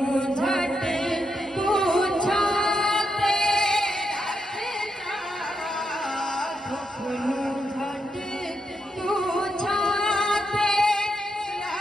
झट पूछा तेरा अपनू झट पूछा तेरा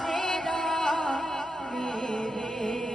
तेरा मेरे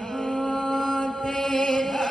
हाथ तेरा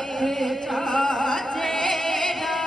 तेरा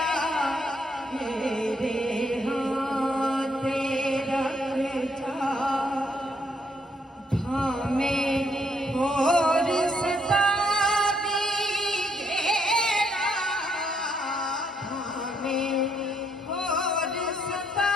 मेरे हाथ तेरा थामे और सदा दीजेरा थामे और सदा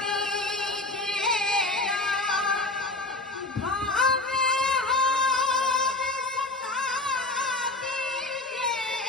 दीजेरा थामे और सदा दीजेरा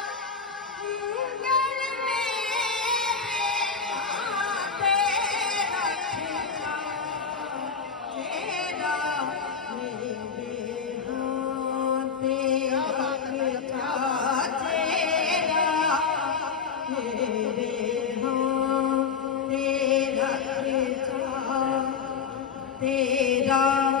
तेरा